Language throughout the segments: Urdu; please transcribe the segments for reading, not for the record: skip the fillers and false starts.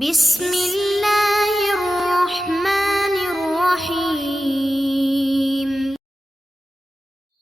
بسم اللہ الرحمن الرحیم۔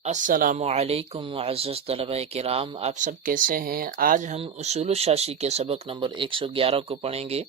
السلام علیکم معزز طلبہ کرام، آپ سب کیسے ہیں؟ آج ہم اصول الشاشی کے سبق نمبر 111 کو پڑھیں گے۔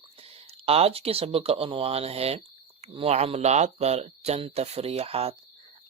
آج کے سبق کا عنوان ہے معاملات پر چند تفریحات۔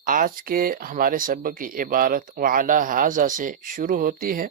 آج کے ہمارے سبق کی عبارت وعلی ھذا سے شروع ہوتی ہے۔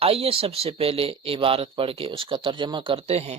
آئیے سب سے پہلے عبارت پڑھ کے اس کا ترجمہ کرتے ہیں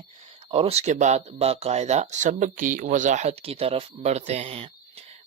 اور اس کے بعد باقاعدہ سبق کی وضاحت کی طرف بڑھتے ہیں۔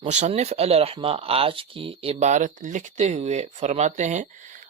مصنف علیہ رحمہ آج کی عبارت لکھتے ہوئے فرماتے ہیں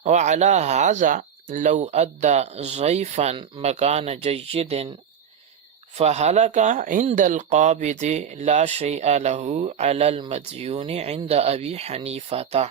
وعلی ھذا لو ادى ضيفا مکان جید فهلك عند القابض لا شيء له على المديون عند ابی حنیفہ۔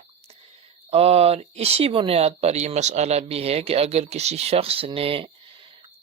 اور اسی بنیاد پر یہ مسئلہ بھی ہے کہ اگر کسی شخص نے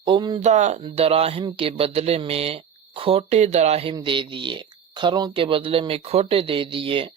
عمدہ دراہم کے بدلے میں کھوٹے دراہم دے دیے، کھروں کے بدلے میں کھوٹے دے دیے،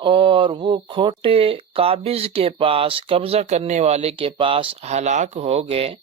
اور وہ کھوٹے قابض کے پاس، قبضہ کرنے والے کے پاس ہلاک ہو گئے،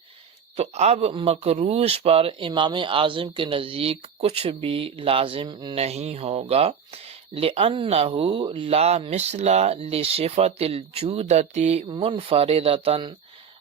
تو اب مقروض پر امام اعظم کے نزدیک کچھ بھی لازم نہیں ہوگا، لأنہ لا مثل لصفة الجودة منفردة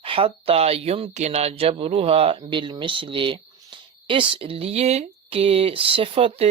حتی یمکن جبرها بالمثل، اس لیے کہ صفت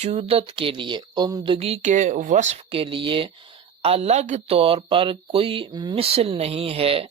جودت کے لیے، عمدگی کے وصف کے لیے الگ طور پر کوئی مثل نہیں ہے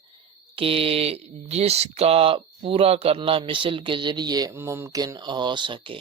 کہ جس کا پورا کرنا مثل کے ذریعے ممکن ہو سکے۔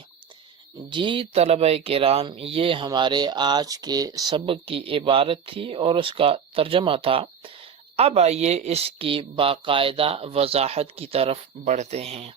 جی طلبہ کرام، یہ ہمارے آج کے سبق کی عبارت تھی اور اس کا ترجمہ تھا۔ اب آئیے اس کی باقاعدہ وضاحت کی طرف بڑھتے ہیں۔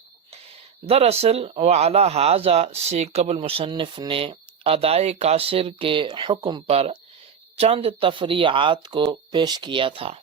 دراصل وعلی ھذا سے قبل مصنف نے ادائے قاصر کے حکم پر چند تفریعات کو پیش کیا تھا۔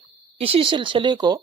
اسی سلسلے کو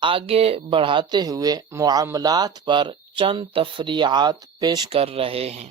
آگے بڑھاتے ہوئے معاملات پر چند تفریعات پیش کر رہے ہیں۔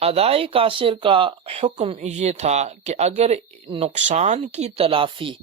ادائے قاصر کا حکم یہ تھا کہ اگر نقصان کی تلافی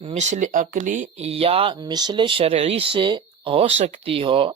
مثل عقلی یا مثل شرعی سے ہو سکتی ہو،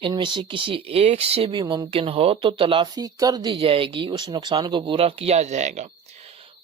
ان میں سے کسی ایک سے بھی ممکن ہو تو تلافی کر دی جائے گی، اس نقصان کو پورا کیا جائے گا۔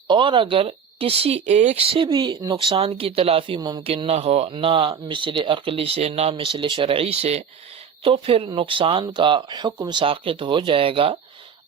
اور اگر کسی ایک سے بھی نقصان کی تلافی ممکن نہ ہو، نہ مثل عقلی سے نہ مثل شرعی سے، تو پھر نقصان کا حکم ساقط ہو جائے گا،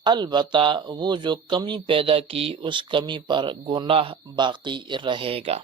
البتہ وہ جو کمی پیدا کی اس کمی پر گناہ باقی رہے گا۔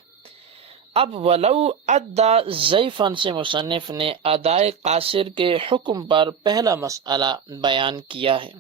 اب ولو ادا ضیفن سے مصنف نے ادائے قاصر کے حکم پر پہلا مسئلہ بیان کیا ہے۔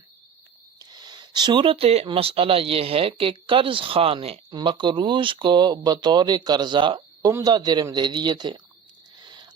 صورت مسئلہ یہ ہے کہ قرض خواہ نے مقروض کو بطور قرضہ عمدہ درہم دے دیے تھے۔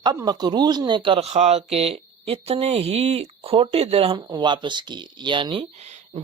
اب مقروض نے قرض خواہ کے اتنے ہی کھوٹے درہم واپس کیے، یعنی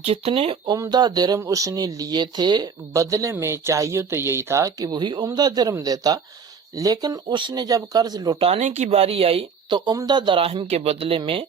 جتنے عمدہ درہم اس نے لیے تھے بدلے میں چاہیے تو یہی تھا کہ وہی عمدہ درہم دیتا، لیکن اس نے جب قرض لوٹانے کی باری آئی تو عمدہ دراہم کے بدلے میں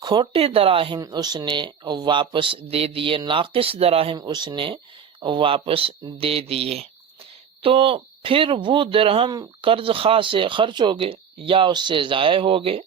کھوٹے دراہم اس نے واپس دے دیے، ناقص دراہم اس نے واپس دے دیے، تو پھر وہ درہم قرض خواہ سے خرچ ہو گئے یا اس سے ضائع ہو گئے۔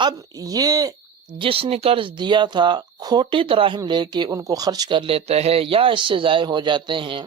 اب یہ جس نے قرض دیا تھا کھوٹے دراہم لے کے ان کو خرچ کر لیتا ہے یا اس سے ضائع ہو جاتے ہیں،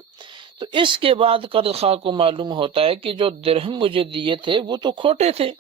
تو اس کے بعد قرض خواہ کو معلوم ہوتا ہے کہ جو درہم مجھے دیے تھے وہ تو کھوٹے تھے۔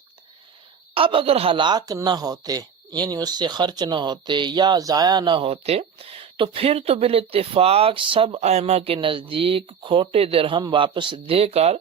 اب اگر ہلاک نہ ہوتے، یعنی اس سے خرچ نہ ہوتے یا ضائع نہ ہوتے، تو پھر تو بالاتفاق سب ائمہ کے نزدیک کھوٹے درہم واپس دے کر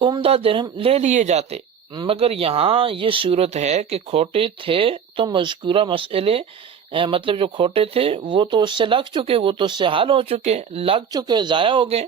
عمدہ درہم لے لیے جاتے، مگر یہاں یہ صورت ہے کہ کھوٹے تھے تو مذکورہ مسئلے مطلب جو کھوٹے تھے وہ تو اس سے لگ چکے، وہ تو اس سے حل ہو چکے، لگ چکے، ضائع ہو گئے،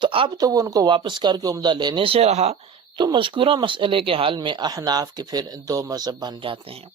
تو اب تو وہ ان کو واپس کر کے عمدہ لینے سے رہا۔ تو مذکورہ مسئلے کے حل میں احناف کے پھر دو مذہب بن جاتے ہیں۔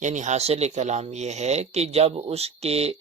یعنی حاصل کلام یہ ہے کہ جب اس کے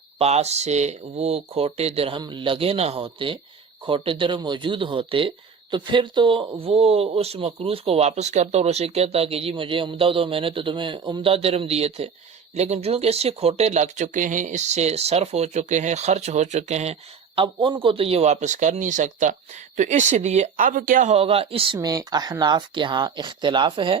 پاس سے وہ کھوٹے درہم لگے نہ ہوتے، کھوٹے درہم موجود ہوتے، تو پھر تو وہ اس مقروض کو واپس کرتا اور اسے کہتا کہ جی مجھے عمدہ دو، میں نے تو تمہیں عمدہ درہم دیے تھے، لیکن چونکہ اس سے کھوٹے لگ چکے ہیں، اس سے صرف ہو چکے ہیں، خرچ ہو چکے ہیں، اب ان کو تو یہ واپس کر نہیں سکتا، تو اس لیے اب کیا ہوگا، اس میں احناف کے ہاں اختلاف ہے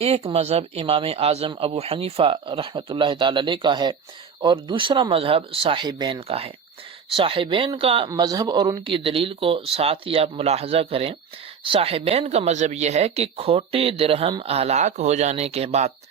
ایک مذہب امام اعظم ابو حنیفہ رحمۃ اللہ تعالی علیہ کا ہے اور دوسرا مذہب صاحبین کا ہے۔ صاحبین کا مذہب اور ان کی دلیل کو ساتھ ہی آپ ملاحظہ کریں۔ صاحبین کا مذہب یہ ہے کہ کھوٹے درہم ہلاک ہو جانے کے بعد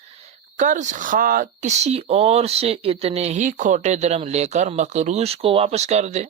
قرض خواہ کسی اور سے اتنے ہی کھوٹے درہم لے کر مقروض کو واپس کر دے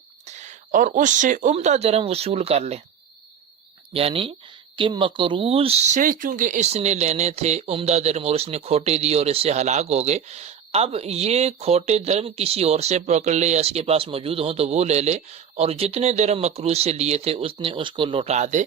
اور اس سے عمدہ درہم وصول کر لے، یعنی کہ مقروض سے چونکہ اس نے لینے تھے عمدہ درہم اور اس نے کھوٹے دیے اور اس سے ہلاک ہو گئے، اب یہ کھوٹے درہم کسی اور سے پکڑ لے یا اس کے پاس موجود ہوں تو وہ لے لے اور جتنے درہم مقروض سے لیے تھے اس کو لوٹا دے۔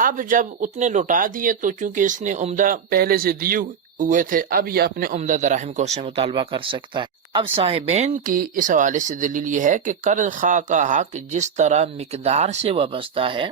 اب جب اتنے لوٹا دیے تو چونکہ اس نے عمدہ پہلے سے دیے ہوئے تھے، اب یہ اپنے عمدہ دراہم کو اسے مطالبہ کر سکتا ہے۔ اب صاحبین کی اس حوالے سے دلیل یہ ہے کہ قرض خواہ کا حق جس طرح مقدار سے وابستہ ہے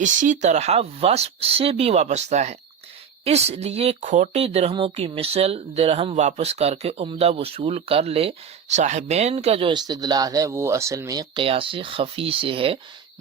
اسی طرح وصف سے بھی وابستہ ہے، اس لیے کھوٹے درہموں کی مثل درہم واپس کر کے عمدہ وصول کر لے۔ صاحبین کا جو استدلال ہے وہ اصل میں قیاس خفی سے ہے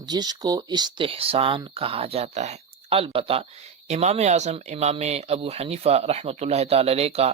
جس کو استحسان کہا جاتا ہے۔ البتہ امام اعظم امام ابو حنیفہ رحمۃ اللہ تعالی علیہ کا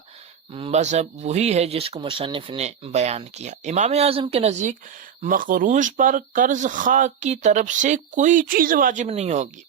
مذہب وہی ہے جس کو مصنف نے بیان کیا۔ امام اعظم کے نزدیک مقروض پر قرض خواہ کی طرف سے کوئی چیز واجب نہیں ہوگی،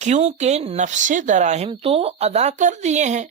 کیونکہ نفس دراہم تو ادا کر دیے ہیں۔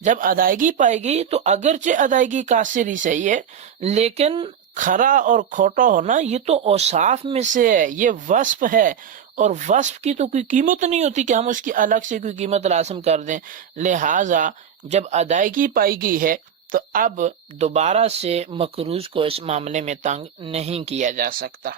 جب ادائیگی پائی گئی تو اگرچہ ادائیگی قاصر ہی صحیح ہے، لیکن کھرا اور کھوٹا ہونا یہ تو اوصاف میں سے ہے، یہ وصف ہے، اور وصف کی تو کوئی قیمت نہیں ہوتی کہ ہم اس کی الگ سے کوئی قیمت لازم کر دیں۔ لہٰذا جب ادائیگی پائی گئی ہے تو اب دوبارہ سے مقروض کو اس معاملے میں تنگ نہیں کیا جا سکتا۔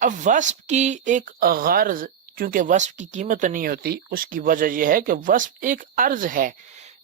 اب وصف کی ایک غرض، چونکہ وصف کی قیمت نہیں ہوتی، اس کی وجہ یہ ہے کہ وصف ایک عرض ہے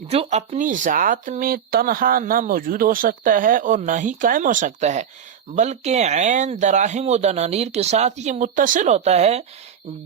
جو اپنی ذات میں تنہا نہ موجود ہو سکتا ہے اور نہ ہی قائم ہو سکتا ہے، بلکہ عین دراہم و دنانیر کے ساتھ یہ متصل ہوتا ہے۔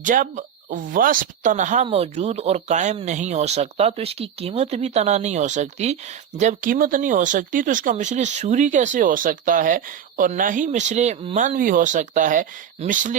جب وصف تنہا موجود اور قائم نہیں ہو سکتا تو اس کی قیمت بھی تنہا نہیں ہو سکتی۔ جب قیمت نہیں ہو سکتی تو اس کا مثل سوری کیسے ہو سکتا ہے، اور نہ ہی مثل منوی ہو سکتا ہے۔ مثل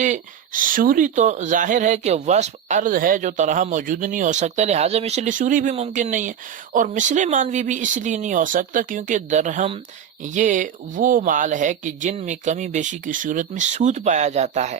سوری تو ظاہر ہے کہ وصف عرض ہے جو تنہا موجود نہیں ہو سکتا، لہٰذا مثل سوری بھی ممکن نہیں ہے، اور مثل مانوی بھی اس لیے نہیں ہو سکتا کیونکہ درہم یہ وہ مال ہے کہ جن میں کمی بیشی کی صورت میں سود پایا جاتا ہے،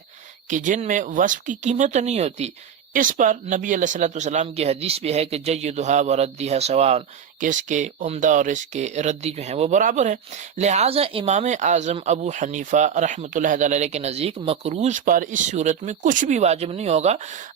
کہ جن میں وصف کی قیمت نہیں ہوتی۔ اس پر نبی علیہ الصلوۃ والسلام کی حدیث بھی ہے کہ جیدھا و ردیھا سواء، کہ اس کے عمدہ اور اس کے ردی جو ہیں وہ برابر ہیں۔ لہٰذا امام اعظم ابو حنیفہ رحمۃ اللہ تعالی علیہ کے نزدیک مقروض پر اس صورت میں کچھ بھی واجب نہیں ہوگا،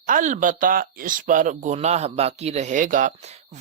البتہ اس پر گناہ باقی رہے گا۔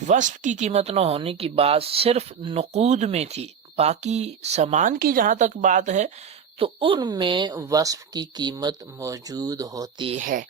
وصف کی قیمت نہ ہونے کی بات صرف نقود میں تھی، باقی سامان کی جہاں تک بات ہے تو ان میں وصف کی قیمت موجود ہوتی ہے۔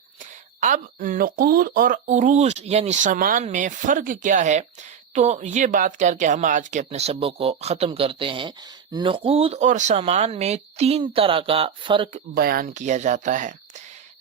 اب نقود اور عروض یعنی سامان میں فرق کیا ہے، تو یہ بات کر کے ہم آج کے اپنے سبق کو ختم کرتے ہیں۔ نقود اور سامان میں 3 طرح کا فرق بیان کیا جاتا ہے۔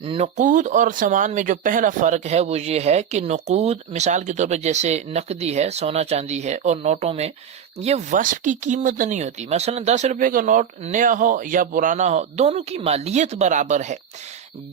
نقود اور سامان میں جو پہلا فرق ہے وہ یہ ہے کہ نقود مثال کے طور پہ جیسے نقدی ہے، سونا چاندی ہے، اور نوٹوں میں یہ وصف کی قیمت نہیں ہوتی۔ مثلا 10 روپے کا نوٹ نیا ہو یا پرانا ہو، دونوں کی مالیت برابر ہے،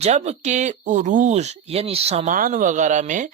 جبکہ عروض یعنی سامان وغیرہ میں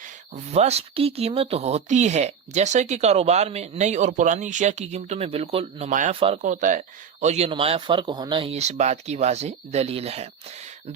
وصف کی قیمت ہوتی ہے۔ جیسا کہ کاروبار میں نئی اور پرانی اشیاء کی قیمتوں میں بالکل نمایاں فرق ہوتا ہے، اور یہ نمایاں فرق ہونا ہی اس بات کی واضح دلیل ہے۔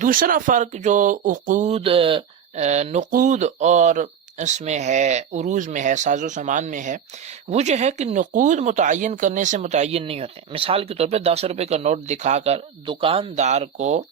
دوسرا فرق جو نقود اور اس میں ہے، عروض میں ہے، ساز و سامان میں ہے، وہ جو ہے کہ نقود متعین کرنے سے متعین نہیں ہوتے۔ مثال کے طور پہ 10 روپے کا نوٹ دکھا کر دکاندار کو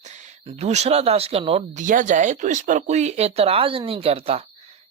دوسرا 10 کا نوٹ دیا جائے تو اس پر کوئی اعتراض نہیں کرتا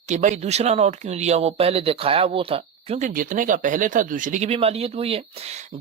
کہ بھائی دوسرا نوٹ کیوں دیا، وہ پہلے دکھایا وہ تھا، کیونکہ جتنے کا پہلے تھا دوسری کی بھی مالیت وہی ہے۔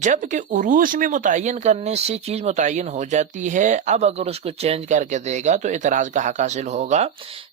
جبکہ عروض میں متعین کرنے سے چیز متعین ہو جاتی ہے، اب اگر اس کو چینج کر کے دے گا تو اعتراض کا حق حاصل ہوگا۔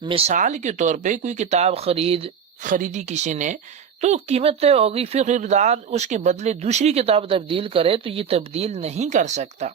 مثال کے طور پہ کوئی کتاب خریدی کسی نے تو قیمت طے ہوگی، پھر خریدار اس کے بدلے دوسری کتاب تبدیل کرے تو یہ تبدیل نہیں کر سکتا،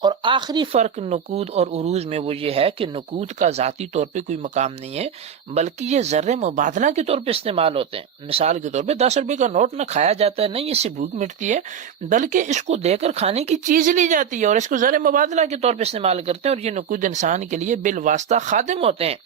اور آخری فرق نقود اور عروض میں وہ یہ ہے کہ نقود کا ذاتی طور پہ کوئی مقام نہیں ہے، بلکہ یہ ذر مبادلہ کے طور پہ استعمال ہوتے ہیں۔ مثال کے طور پہ 10 روپے کا نوٹ نہ کھایا جاتا ہے، نہیں اس سے بھوک مٹتی ہے، بلکہ اس کو دے کر کھانے کی چیز لی جاتی ہے اور اس کو ذر مبادلہ کے طور پہ استعمال کرتے ہیں۔ اور یہ نقود انسان کے لیے بالواسطہ خادم ہوتے ہیں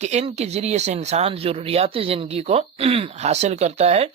کہ ان کے ذریعے سے انسان ضروریات زندگی کو حاصل کرتا ہے،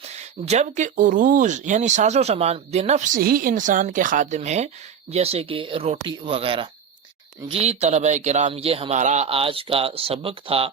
جبکہ عروض یعنی ساز و سامان بنفس ہی انسان کے خادم ہیں، جیسے کہ روٹی وغیرہ۔ جی طلبہ کرام، یہ ہمارا آج کا سبق تھا۔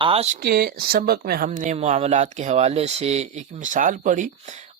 آج کے سبق میں ہم نے معاملات کے حوالے سے ایک مثال پڑھی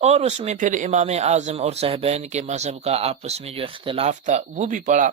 اور اس میں پھر امام اعظم اور صاحبین کے مذہب کا آپس میں جو اختلاف تھا وہ بھی پڑھا،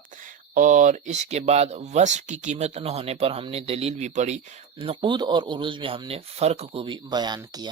اور اس کے بعد وصف کی قیمت نہ ہونے پر ہم نے دلیل بھی پڑھی، نقود اور عروض میں ہم نے فرق کو بھی بیان کیا۔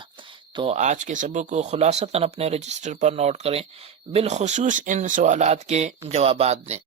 تو آج کے سبق کو خلاصتاً اپنے رجسٹر پر نوٹ کریں، بالخصوص ان سوالات کے جوابات دیں۔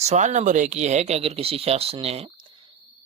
سوال نمبر 1 یہ ہے کہ اگر کسی شخص نے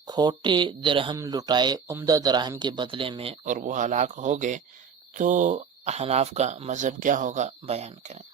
کھوٹے درہم لٹائے عمدہ دراہم کے بدلے میں اور وہ ہلاک ہو گئے تو احناف کا مذہب کیا ہوگا، بیان کریں۔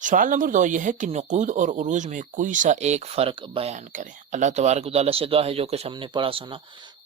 سوال نمبر 2 یہ ہے کہ نقود اور عروض میں کوئی سا ایک فرق بیان کریں۔ اللہ تبارک و تعالیٰ سے دعا ہے جو کچھ ہم نے پڑھا سنا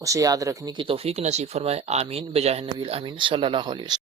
اسے یاد رکھنے کی توفیق نصیب فرمائے، آمین بجاہ نبی الامین صلی اللہ علیہ وسلم۔